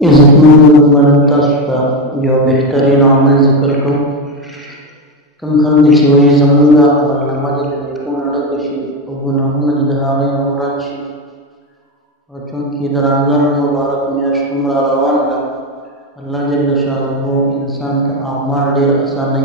इज़्ज़तमंद मनतस्ता जो बेहतरीन अमल ज़िक्र को कम खल्क ची वही ज़मूंगा वरना मजल पूर्ण डकशी और गुनाहों दहावे औरच और चूंकि दरमियान मुबारक में अशुमरा रवान का अल्लाह जल्ल शानुहु इंसान का आमार ढेर आसानी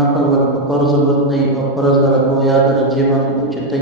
नकल व फर्ज बदनी और फर्ज दरको या दर जीवन उचित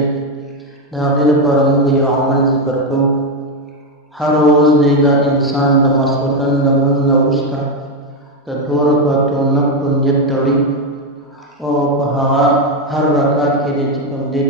दाखिल पर मुझे अमल ज़िक्र को हर रोज़ देगा इंसान द मसलकन द मुंगा उस्ता द दो रकातों नफ्ल यत्तड़ी और हर रकात के लिए चिकन दे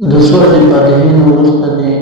दूसरा फातिहीन उस्ता दे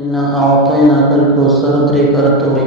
इन्ना आतैना कल को सरद्रे करतवे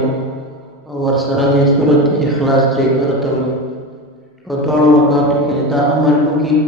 और सरद सूरत इखलास दे करतवे और दोनों रकातों के लिए दा अमल की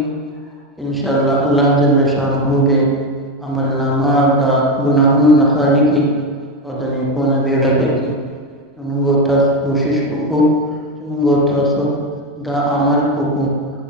इंशाअल्लाह अल्लाह जल्ल शानुहु बे अमल नामा दा गुनाहों न खाली की और दने को न बेड़ा की मुंगो तास कोशिश को मुंगो तास दा अमल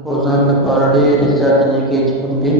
को जान पारडे रिजा दने के चिकन दे